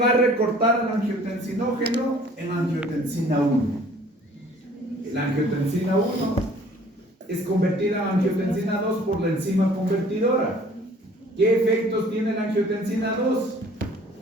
Va a recortar el angiotensinógeno en angiotensina 1. La angiotensina 1 es convertida en angiotensina 2 por la enzima convertidora. ¿Qué efectos tiene la angiotensina 2?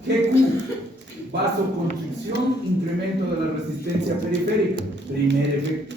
GQ, vasoconstricción, incremento de la resistencia periférica. Primer efecto.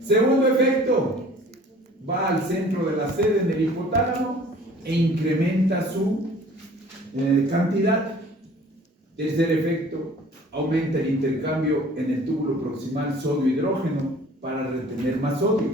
Segundo efecto, va al centro de la sede en el hipotálamo e incrementa su cantidad. Tercer efecto, aumenta el intercambio en el túbulo proximal sodio-hidrógeno para retener más sodio.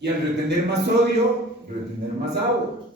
Y al retener más sodio, retener más agua.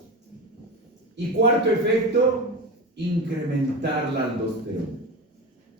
Y cuarto efecto, incrementar la aldosterona.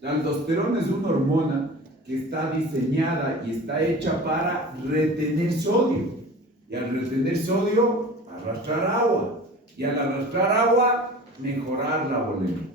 La aldosterona es una hormona que está diseñada y está hecha para retener sodio. Y al retener sodio, arrastrar agua. Y al arrastrar agua, mejorar la volemia.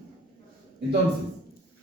Entonces,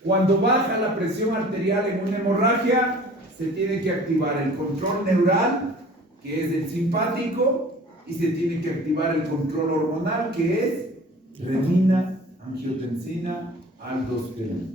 cuando baja la presión arterial en una hemorragia, se tiene que activar el control neural, que es el simpático, y se tiene que activar el control hormonal, que es renina, angiotensina, aldosterona.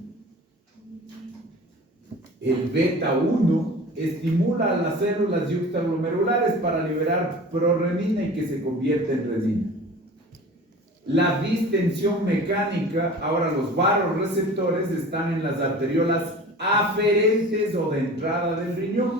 El beta 1 estimula a las células yuxtaglomerulares para liberar prorenina y que se convierta en renina. La distensión mecánica, ahora los vasoreceptores están en las arteriolas aferentes o de entrada del riñón.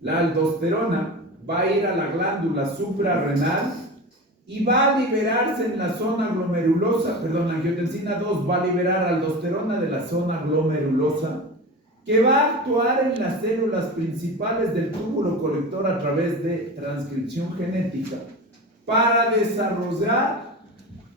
La aldosterona va a ir a la glándula suprarrenal y va a liberarse en la zona glomerulosa, la angiotensina 2 va a liberar aldosterona de la zona glomerulosa, que va a actuar en las células principales del túbulo colector a través de transcripción genética para desarrollar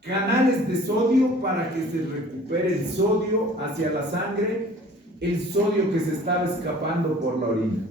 canales de sodio para que se recupere el sodio hacia la sangre, el sodio que se estaba escapando por la orina.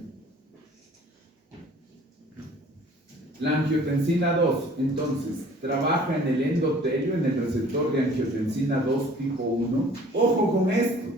La angiotensina 2, entonces, trabaja en el endotelio, en el receptor de angiotensina 2 tipo 1. Ojo con esto,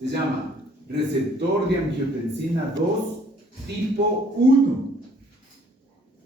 se llama receptor de angiotensina 2 tipo 1.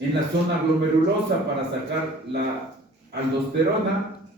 En la zona glomerulosa para sacar la aldosterona,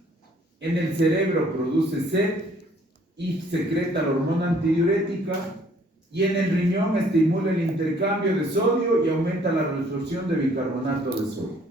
en el cerebro produce sed y secreta la hormona antidiurética, y en el riñón estimula el intercambio de sodio y aumenta la reabsorción de bicarbonato de sodio.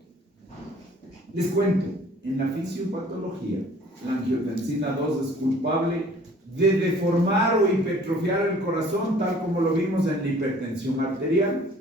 Les cuento, en la fisiopatología, la angiotensina 2 es culpable de deformar o hipertrofiar el corazón, tal como lo vimos en la hipertensión arterial.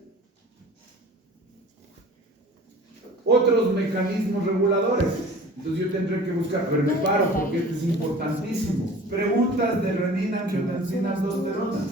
Otros mecanismos reguladores. Entonces yo tendré que buscar, pero me paro porque esto es importantísimo. Preguntas de renina, angiotensina, aldosterona.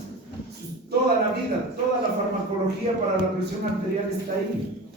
Toda la vida, toda la farmacología para la presión arterial está ahí.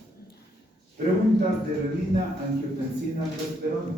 Preguntas de renina, angiotensina, aldosterona.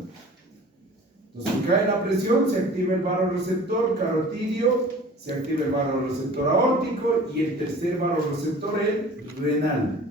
Entonces, si cae la presión, se activa el vasoreceptor carotidio, se activa el vasoreceptor aórtico y el tercer vasoreceptor, el renal,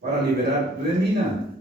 para liberar renina.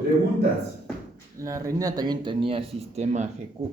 Preguntas. La renina también tenía sistema GQ.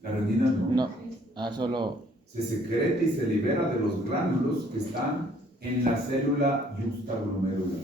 La renina no. No, solo... Se secreta y se libera de los glánulos que están en la célula yuxtaglomerular.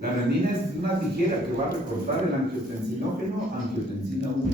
La renina es una tijera que va a recortar el angiotensinógeno, angiotensina 1.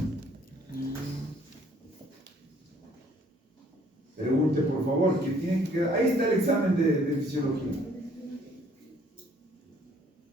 Pregunte, por favor, que tiene que... Ahí está el examen de fisiología.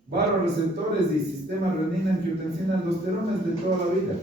Vasoreceptores y sistema renina, angiotensina, aldosterona es de toda la vida.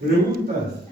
Preguntas.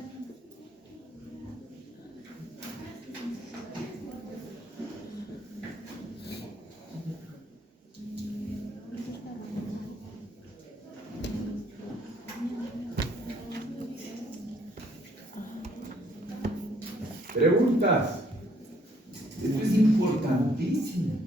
Preguntas. Esto es importantísimo.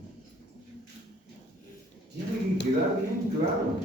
Tiene que quedar bien claro.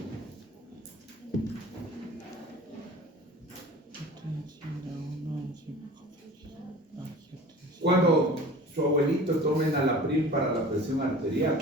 Cuando su abuelito toma enalapril para la presión arterial,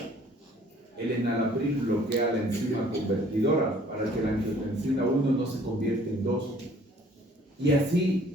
el enalapril bloquea la enzima convertidora para que la angiotensina 1 no se convierta en 2 y así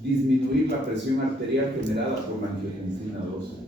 disminuir la presión arterial generada por la angiotensina 2.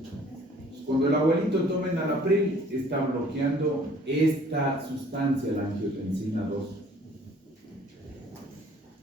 Cuando el abuelito toma enalapril, está bloqueando esta sustancia, la angiotensina 2.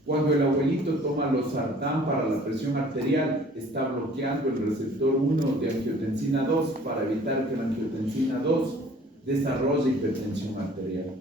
Cuando el abuelito toma losartán para la presión arterial, está bloqueando el receptor 1 de angiotensina 2 para evitar que la angiotensina 2 desarrolle hipertensión arterial.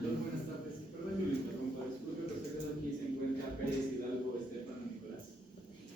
Buenas tardes. Perdón que lo interrumpa. Disculpe, pero si acaso aquí se encuentra Pérez Hidalgo, Estefano Nicolás.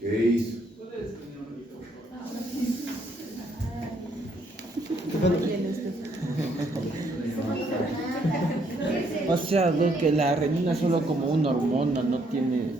¿Qué hizo? ¿Puedes venir un ratito, por favor? O sea, que la renina solo como una hormona no tiene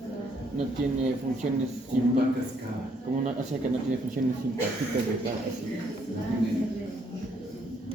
funciones Como una simpáticas, cascada. o sea que no tiene funciones simpáticas de cara, así.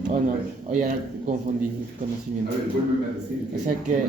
O no, o ya confundí A conocimiento. ver, vuélveme a decir. O sea que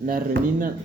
la renina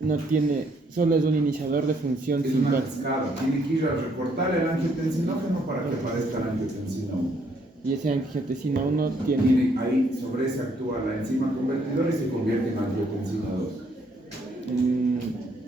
no tiene, solo es un iniciador de función Es una simpática. cascada. Tiene que ir a recortar el angiotensinógeno para que aparezca la angiotensina 1. Y esa angiotensina 1 tiene, Ahí sobre ese actúa la enzima convertidora y se convierte en angiotensina 2.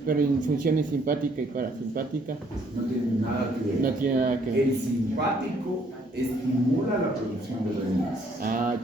pero en funciones simpática y parasimpática No tiene nada que ver. no tiene nada que ver. El simpático estimula la producción de renina. Ah,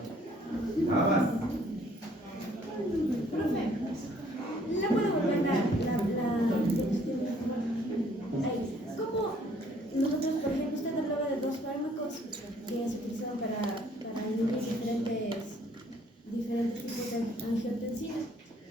Nada más. Profe, ¿la puedo volver ¿Cómo nosotros, por ejemplo, usted hablaba de dos fármacos que se utilizan para inhibir diferentes tipos de angiotensina?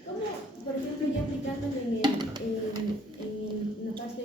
¿Cómo, por ejemplo, ya aplicándolo en la parte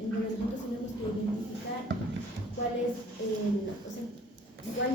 en donde nosotros tenemos que identificar cuál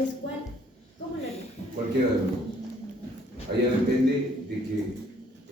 es cuál? ¿Cómo lo haría? Cualquiera de los dos. Allá depende de que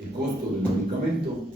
el costo del medicamento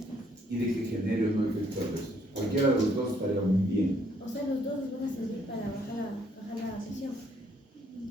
y de que genere o no efecto adverso. Cualquiera de los dos estaría muy bien. O sea, los dos les van a servir para bajar la presión.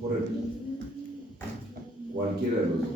Correcto. Cualquiera de los dos.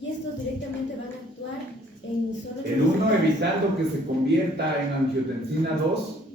Y estos directamente van a actuar en solo... El uno evitando que se convierta en angiotensina 2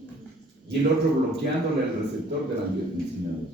y el otro bloqueándole el receptor de la angiotensina 2.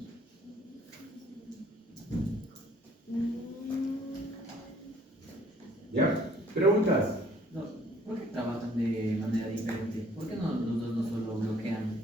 ¿Ya? ¿Preguntas? No, ¿por qué trabajan de manera diferente? ¿Por qué no los dos no solo bloquean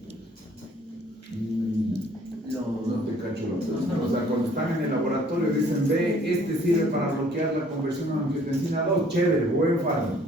No te cacho la pregunta. los O sea, cuando están en el laboratorio dicen, ve, este sirve para bloquear la conversión a angiotensina 2, chévere, buen fármaco.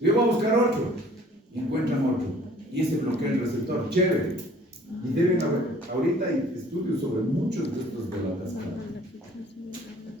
Yo voy a buscar otro y encuentran otro. Y ese bloquea el receptor, chévere. Y deben haber, ahorita hay estudios sobre muchos de estos de la cascada.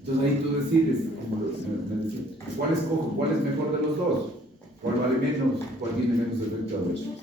Entonces ahí tú decides, como me decían, ¿cuál escojo? ¿Cuál es mejor de los dos? ¿Cuál vale menos? ¿Cuál tiene menos efecto adverso?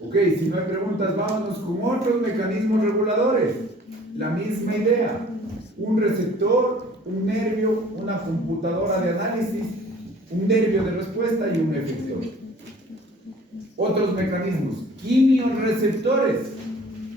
Ok, si no hay preguntas, vámonos con otros mecanismos reguladores. La misma idea. Un receptor, un nervio, una computadora de análisis, un nervio de respuesta y un efector. Otros mecanismos. Quimiorreceptores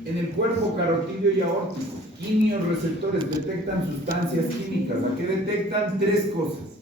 en el cuerpo carotídeo y aórtico. Quimiorreceptores detectan sustancias químicas. ¿A qué detectan? Tres cosas: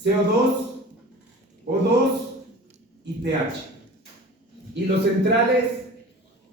CO2, O2 y pH. Y los centrales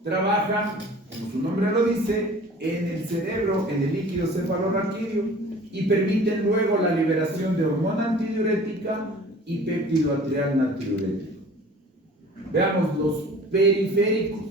trabajan, como su nombre lo dice, en el cerebro, en el líquido cefalorraquídeo, y permiten luego la liberación de hormona antidiurética y péptido arterial natriurético. Veamos los periféricos.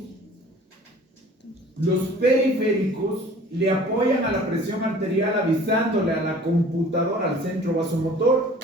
Los periféricos le apoyan a la presión arterial avisándole a la computadora, al centro vasomotor: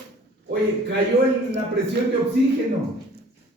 oye, cayó la presión de oxígeno,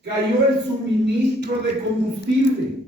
cayó el suministro de combustible.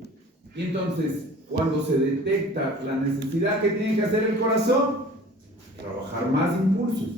Y entonces, cuando se detecta la necesidad que tiene que hacer el corazón, trabajar más impulsos.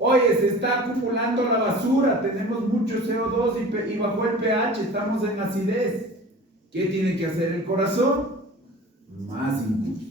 Oye, se está acumulando la basura, tenemos mucho CO2 y bajó el pH, estamos en acidez. ¿Qué tiene que hacer el corazón? Más impulsos.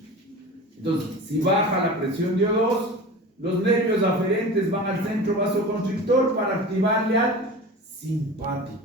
Entonces, si baja la presión de O2, los nervios aferentes van al centro vasoconstrictor para activarle al simpático.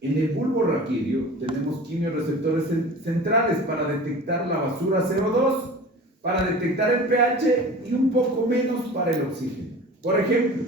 En el bulbo raquídeo tenemos quimiorreceptores centrales para detectar la basura CO2, para detectar el pH y un poco menos para el oxígeno. Por ejemplo,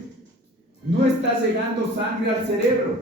no está llegando sangre al cerebro,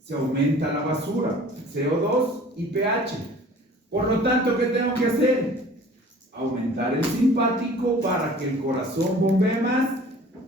se aumenta la basura, CO2 y pH. Por lo tanto, ¿qué tengo que hacer? Aumentar el simpático para que el corazón bombee más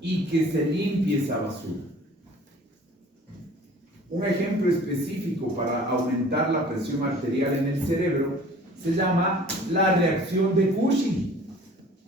y que se limpie esa basura. un ejemplo específico para aumentar la presión arterial en el cerebro se llama la reacción de Cushing.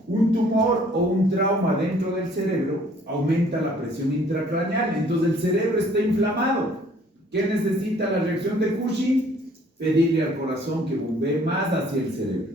Un tumor o un trauma dentro del cerebro aumenta la presión intracraneal, entonces el cerebro está inflamado. ¿Qué necesita la reacción de Cushing? Pedirle al corazón que bombee más hacia el cerebro.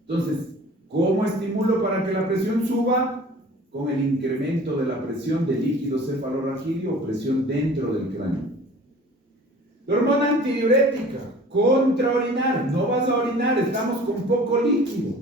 Entonces, ¿cómo estimulo para que la presión suba? Con el incremento de la presión del líquido cefalorraquídeo o presión dentro del cráneo. La hormona antidiurética, contra orinar, no vas a orinar, estamos con poco líquido.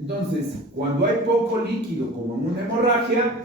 Entonces, cuando hay poco líquido, como en una hemorragia,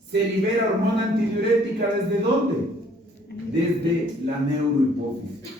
se libera hormona antidiurética ¿desde dónde? Desde la neurohipófisis.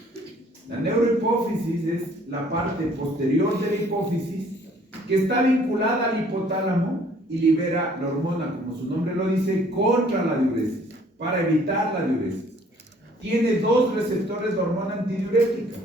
La neurohipófisis es la parte posterior de la hipófisis que está vinculada al hipotálamo y libera la hormona, como su nombre lo dice, contra la diuresis, para evitar la diuresis. Tiene dos receptores de hormona antidiurética.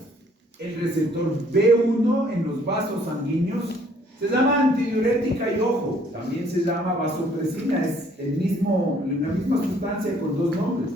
El receptor B1 en los vasos sanguíneos se llama antidiurética y ojo, también se llama vasopresina, es la misma sustancia con dos nombres.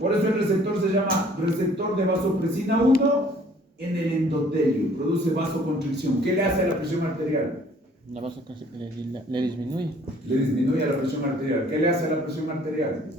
Por eso el receptor se llama receptor de vasopresina 1 en el endotelio, produce vasoconstricción. ¿Qué le hace a la presión arterial? La vasoconstricción le disminuye. Le disminuye a la presión arterial. ¿Qué le hace a la presión arterial?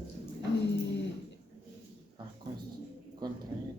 Contraer.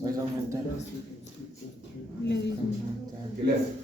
Puedes aumentar. ¿Qué le hace?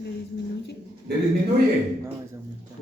¿Le disminuye? ¿Le disminuye? No, es aumentar.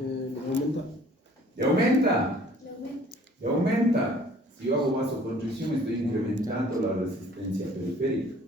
¿Le aumenta? ¿Le aumenta? Si yo hago vasoconstricción, estoy incrementando la resistencia periférica.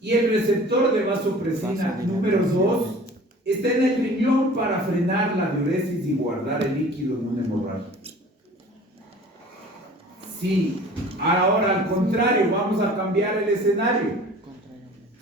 Y el receptor de vasopresina número 2 está en el riñón para frenar la diuresis y guardar el líquido en una hemorragia. Si ahora al contrario, vamos a cambiar el escenario.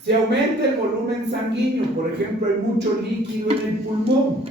Si aumenta el volumen sanguíneo, por ejemplo, hay mucho líquido en el pulmón,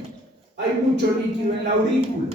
hay mucho líquido en la aurícula,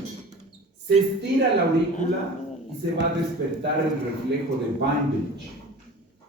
se estira la aurícula y se va a despertar el reflejo de Bainbridge.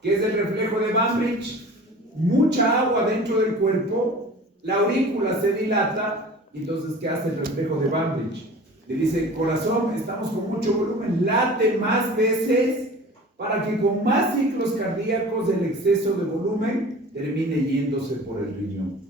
¿Qué es el reflejo de Bainbridge? Mucha agua dentro del cuerpo, la aurícula se dilata, y entonces ¿qué hace el reflejo de Bainbridge? Le dice, corazón, estamos con mucho volumen, late más veces para que con más ciclos cardíacos el exceso de volumen termine yéndose por el riñón.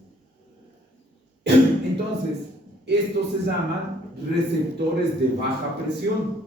Entonces, estos se llaman receptores de baja presión.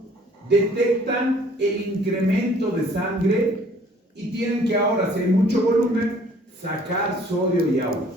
Detectan el incremento de sangre y tienen que ahora, si hay mucho volumen, sacar sodio y agua.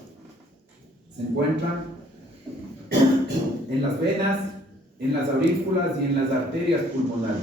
Se encuentran en las venas, en las aurículas y en las arterias pulmonares.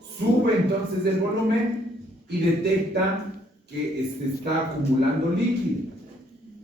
Sube entonces el volumen y detectan que se está acumulando líquido.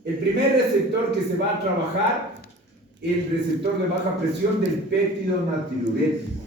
El primer receptor que se va a trabajar, el receptor de baja presión del péptido natriurético.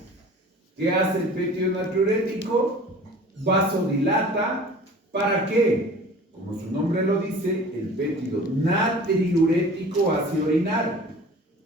¿Qué hace el péptido natriurético? Vasodilata. ¿Para qué? Como su nombre lo dice, el péptido natriurético hace orinar.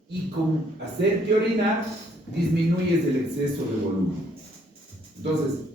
Y con hacerte orinar, disminuyes el exceso de volumen. Entonces,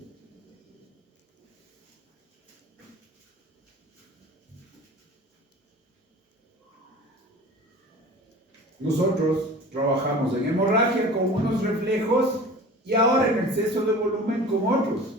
nosotros trabajamos en hemorragia con unos reflejos y ahora en exceso de volumen con otros.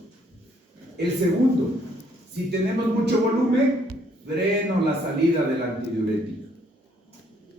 El segundo, si tenemos mucho volumen, freno la salida del antidiurético.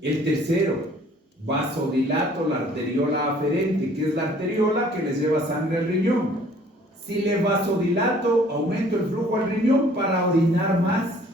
El tercero, vasodilato la arteriola aferente, que es la arteriola que le lleva sangre al riñón. Si le vasodilato, aumento el flujo al riñón para orinar más.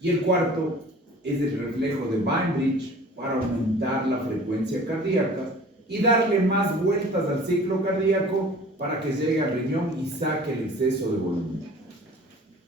Y el cuarto es el reflejo de Bainbridge para aumentar la frecuencia cardíaca y darle más vueltas al ciclo cardíaco para que llegue al riñón y saque el exceso de volumen.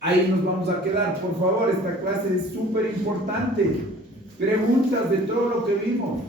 Ahí nos vamos a quedar. Por favor, esta clase es súper importante. Preguntas de todo lo que vimos.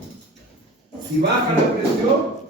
Si baja la presión,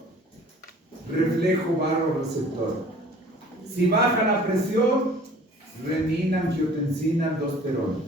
reflejo vasoreceptor. Si baja la presión, renina, angiotensina, aldosterona.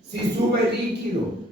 Si sube líquido,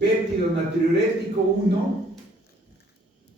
péptido natriurético 1,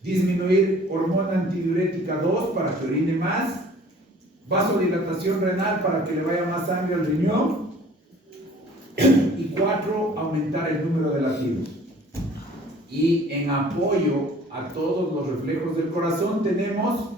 disminuir hormona antidiurética 2 para que orine más, vasodilatación renal para que le vaya más sangre al riñón, y 4, aumentar el número de latidos. Y en apoyo a todos los reflejos del corazón tenemos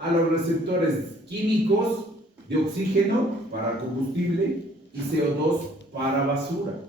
a los receptores químicos de oxígeno para combustible y CO2 para basura.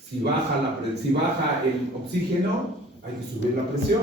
Si baja el oxígeno, hay que subir la presión.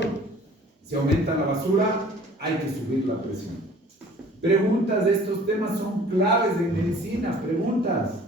Si aumenta la basura, hay que subir la presión. Preguntas de estos temas son claves en medicina. Preguntas.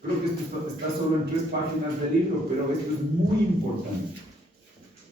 Creo que esto está solo en 3 páginas del libro, pero esto es muy importante.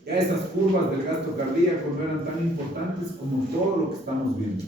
Ya esas curvas del gasto cardíaco no eran tan importantes como todo lo que estamos viendo.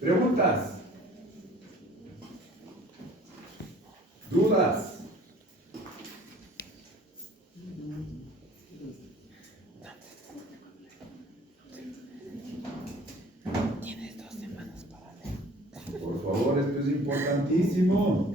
Preguntas. Dudas. Tienes 2 semanas para leer. Por favor, esto es importantísimo.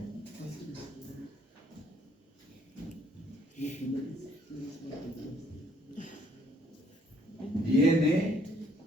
Viene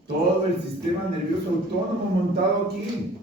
todo el sistema nervioso autónomo montado aquí.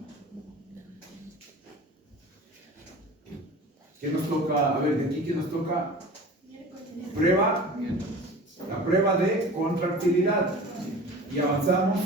¿Qué nos toca? A ver, de aquí, ¿qué nos toca? Prueba. La prueba de contractilidad. Y avanzamos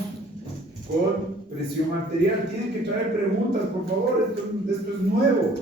con presión arterial. Tienen que traer preguntas, por favor. Esto es nuevo.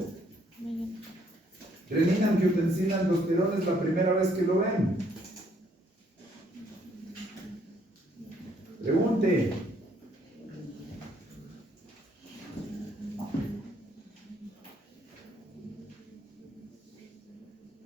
Renina, angiotensina, aldosterona es la primera vez que lo ven. Pregunte.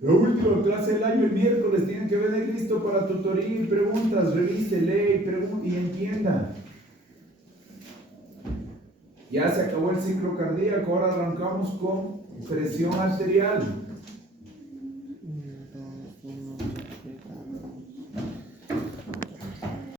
La última clase del año, el miércoles, tienen que venir listo para tutoría y preguntas. Revise, lee y entienda. Ya se acabó el ciclo cardíaco, ahora arrancamos con presión arterial.